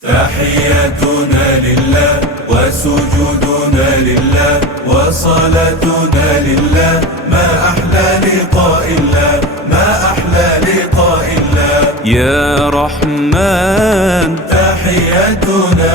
تحياتنا لله وسجودنا لله وصلاتنا لله، ما أحلى لقاء الله، ما أحلى لقاء الله. يا رحمن تحياتنا،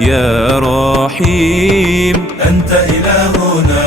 يا رحيم أنت إلهنا،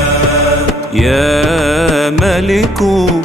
يا ملك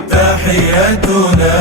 تحياتنا،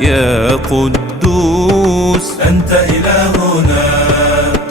يا قدوس أنت إلهنا،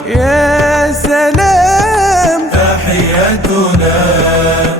يا سلام تحياتنا،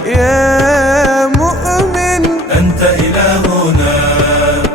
يا مؤمن أنت إلهنا،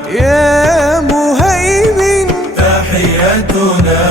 يا مهيمن تحياتنا،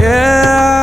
يا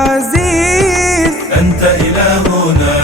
عزيز أنت إلهنا.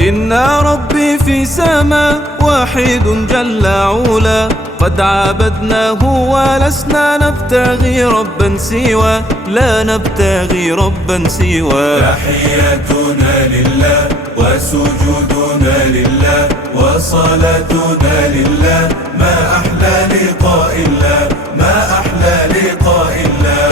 إن ربي في سماء واحد جل علا، قد عبدناه ولسنا نبتغي ربا سوى، لا نبتغي ربا سوى. تحياتنا لله وسجودنا لله وصلاتنا لله، ما أحلى لقاء الله، ما أحلى لقاء الله.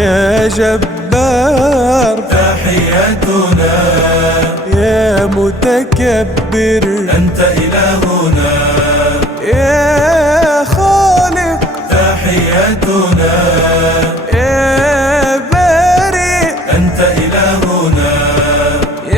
يا جبار تحياتنا، يا متكبر أنت إلهنا، يا خالق تحياتنا، يا بارئ أنت إلهنا،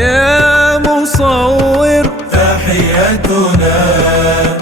يا مصور تحياتنا،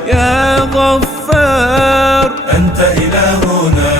يا غفار أنت إلهنا،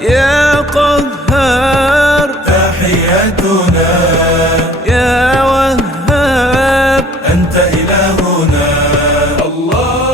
يا قهار تحياتنا، يا وهاب أنت إلهنا. الله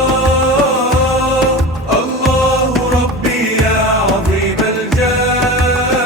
الله ربي يا عظيم الجاه،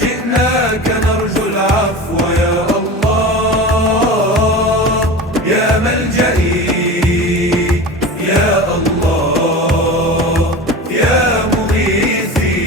جئناك نرجو العفو يا الله، يا ملجئي يا الله، يا مغيثي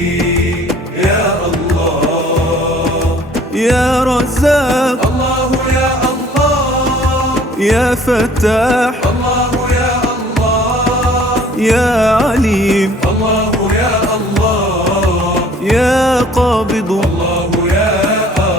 يا الله. يا رزاق الله يا الله، يا فتاح الله يا الله، يا عليم الله يا الله، يا قابض الله يا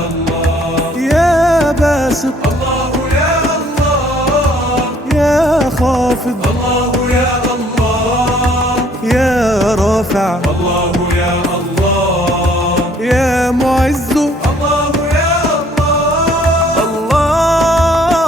الله، يا باسط الله يا الله، يا خافض الله يا الله، يا رافع الله يا الله، يا معز الله يا الله. الله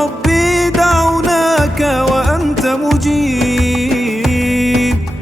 ربي دعوناك وأنت مجيب،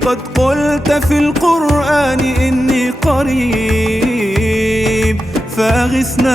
قد قلت في القرآن إني قريب، فأغثنا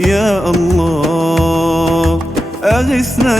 يا الله، أغثنا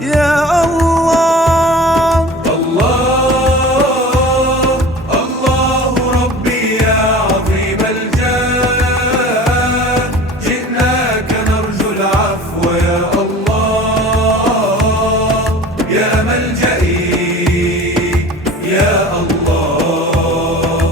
يا الله. الله الله ربي يا عظيم الجاه، جئناك نرجو العفو يا الله، يا ملجئي يا الله،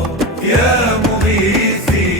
يا مغيثي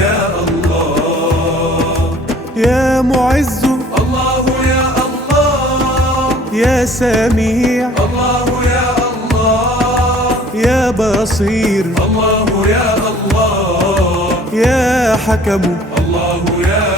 يا الله، يا معز الله يا الله، يا سميع الله يا الله، يا بصير الله يا الله، يا حكم الله يا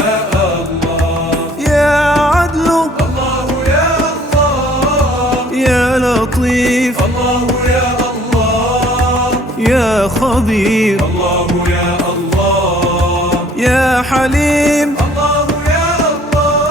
الله، يا عدل الله يا الله، يا لطيف الله يا الله، يا خبير الله يا الله، يا حليم الله يا الله.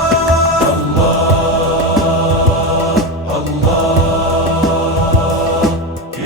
الله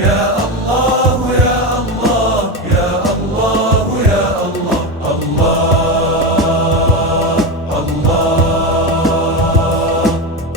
يا الله يا الله يا الله يا الله، الله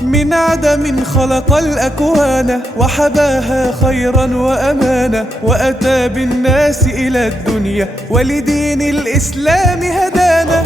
من عدم خلق الأكوان وحباها خيرا وأمانة، وأتى بالناس إلى الدنيا ولدين الإسلام هدانا.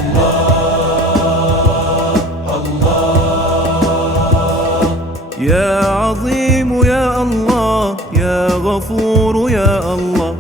يا عظيم يا الله، يا غفور يا الله.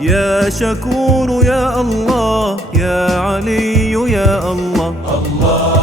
يا شكور يا الله، يا علي يا الله. الله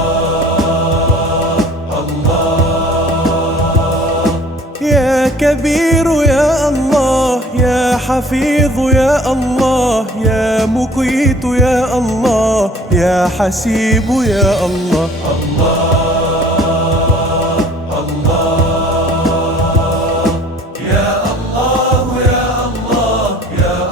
كبير يا الله، يا حفيظ يا الله، يا مقيت يا الله، يا حسيب يا الله.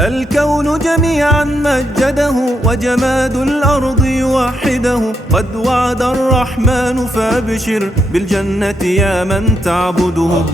الكون جميعا مجده وجماد الأرض يوحده، قد وعد الرحمن فابشر بالجنة يا من تعبده.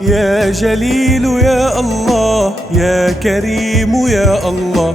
يا جليل يا الله، يا كريم يا الله.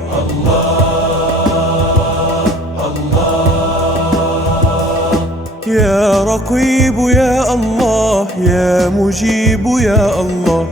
يا رقيب يا الله، يا مجيب يا الله.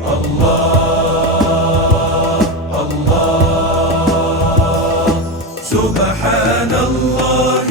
سبحان الله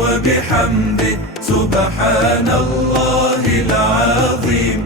وبحمده، سبحان الله العظيم،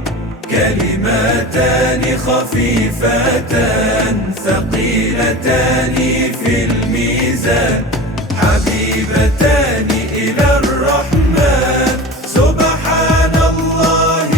كلماتان خفيفتان ثقيلتان في الميزان، حبيبتان إلى الرحمن. سبحان الله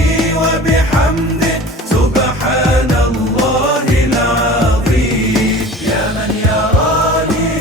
وبحمده، سبحان الله العظيم، يا من يراني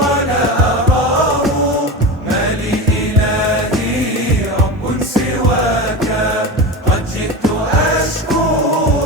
ولا أراه، ما لي إلهي رب سواك، قد جئت أشكو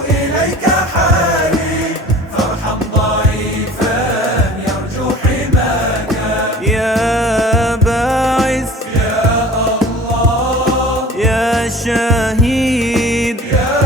إليك حالي، فارحم ضعيفا يرجو حماك. يا باعث يا الله، يا شهيد يا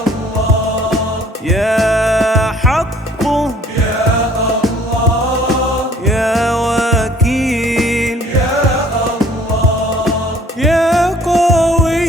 الله، يا حق يا الله، يا وكيل يا الله، يا قوي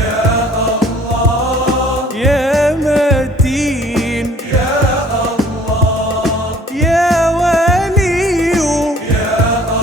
يا الله، يا متين يا الله، يا ولي يا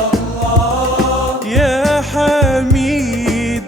الله، يا حميد.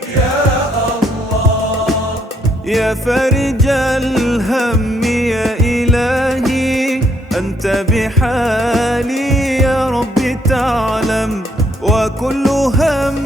يا فرج الهم يا إلهي، أنت بحالي يا رب تعلم، وكل هم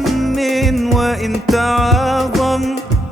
وإن تعاظم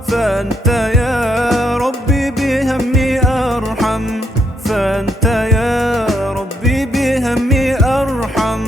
فأنت يا ربي بهمي أرحم، فأنت يا ربي بهمي أرحم.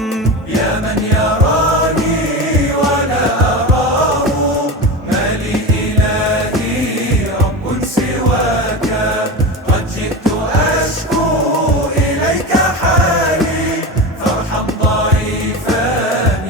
يا من يراني ولا أراه، ما لي إلهي رب سواك، قد جئت أشكو إليك حالي، فارحم ضعيفا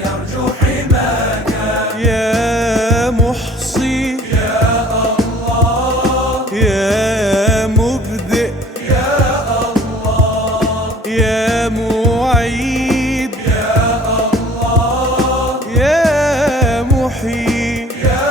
يرجو حماك. يا محصي يا الله، يا مبدئ يا الله، يا معيد يا الله، يا محيي يا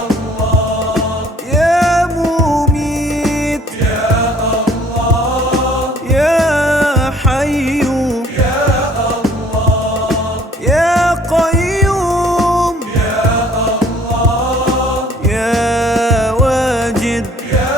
الله، يا مميت يا الله، يا حي يا الله، يا قيوم يا الله، يا واجد. يا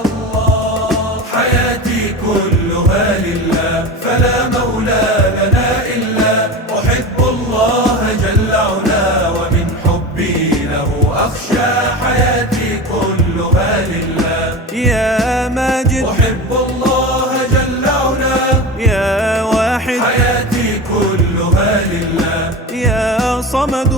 الله. حياتي كلها لله، فلا مولى لنا إلا، أحب الله جل علا، ومن حبي له أخشى. حياتي كلها لله، يا ماجد أحب الله جل علا، يا واحد حياتي كلها لله، يا صمد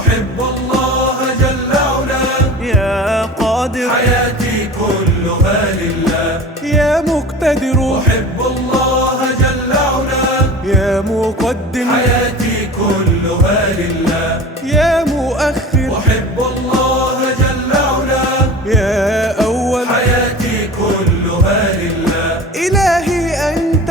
أحب الله جل علا، يا قادر حياتي كلها لله، يا مقتدر أحب الله جل علا، يا مقدم حياتي كلها لله، يا مؤخر أحب الله جل علا، يا أول. حياتي كلها لله. إلهي أنت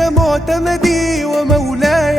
معتمدي ومولاي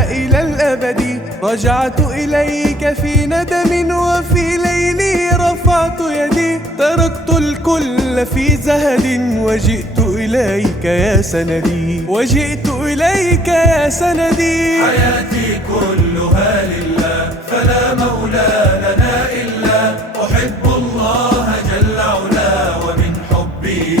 إلى الأبد، رجعت إليك في ندم وفي ليلي رفعت يدي، تركت الكل في زهد وجئت إليك يا سندي، وجئت إليك يا سندي. حياتي كلها لله، فلا مولى لنا إلا، أحب الله جل علا، ومن حبي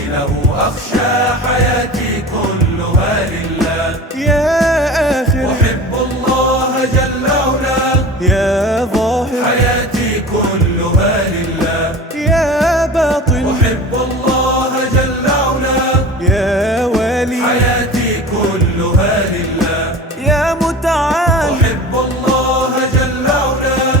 له أخشى. حياتي كلها كلها لله. يا آخر أحب الله جل علاه، يا ظاهر حياتي كلها لله. يا باطن أحب الله جل علاه، يا والي حياتي كلها لله. يا متعال أحب الله جل علاه،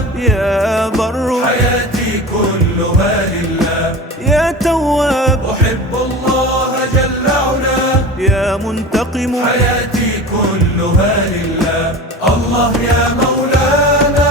يا بر حياتي كلها لله. يا تواب أحب الله جل علاه، يا منتقم حياتي كلها لله. الله يا مولانا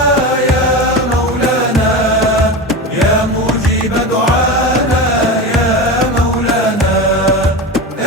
يا مولانا، يا مجيب دعانا يا مولانا،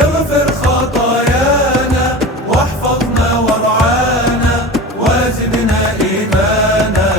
اغفر خطايانا واحفظنا وارعانا وزدنا إيمانا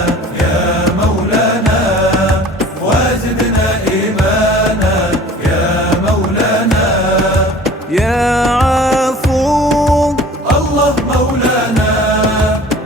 يا مولانا، وزدنا إيمانا يا مولانا. يا عفو الله مولانا،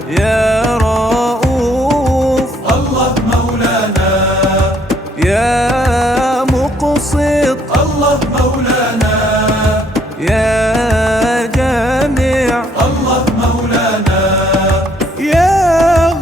يا رؤوف الله مولانا، يا مقسط الله مولانا، يا جامع الله مولانا، يا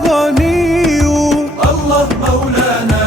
غني الله مولانا،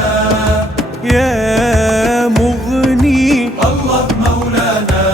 يا مغني الله مولانا،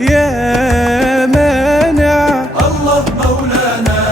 يا مانع الله مولانا،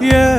يا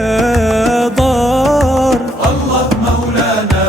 ضار الله مولانا.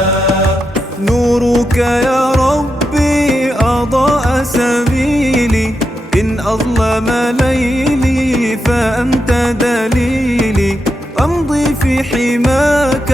نورك يا ربي أضاء سبيلي، إن أظلم ليلي فأنت دليلي. أمضي في حماك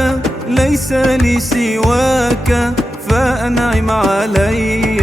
ليس لي سواك، فأنعم علي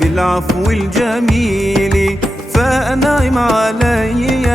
بالعفو الجميل، فأنعم علي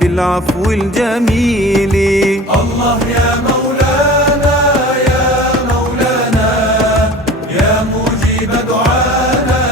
بالعفو الجميل. الله يا مولانا يا مولانا، يا مجيب دعانا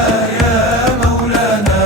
يا مولانا،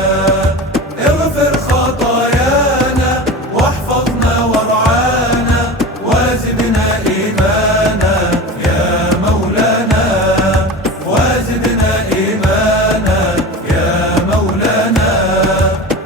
اغفر خطايانا واحفظنا وارعانا وزدنا إيمانا يا مولانا، وزدنا إيمانا يا مولانا.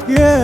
يا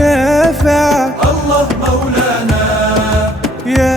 نافع الله مولانا، يا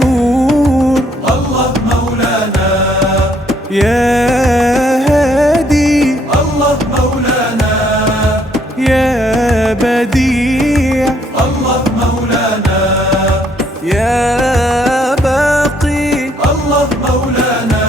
نور الله مولانا، يا هادي الله مولانا، يا بديع الله مولانا، يا باقي الله مولانا،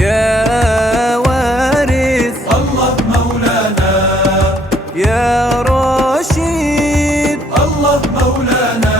يا وارث الله مولانا، يا رشيد الله مولانا،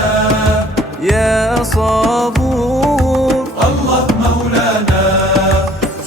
يا صبور الله مولانا.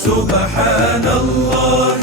سبحان الله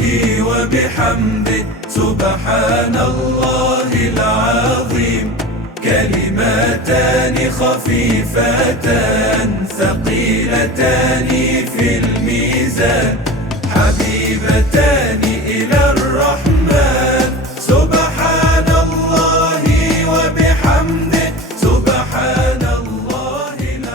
وبحمده، سبحان الله العظيم، كلمتان خفيفتان ثقيلتان في الميزان، حبيبتان إلى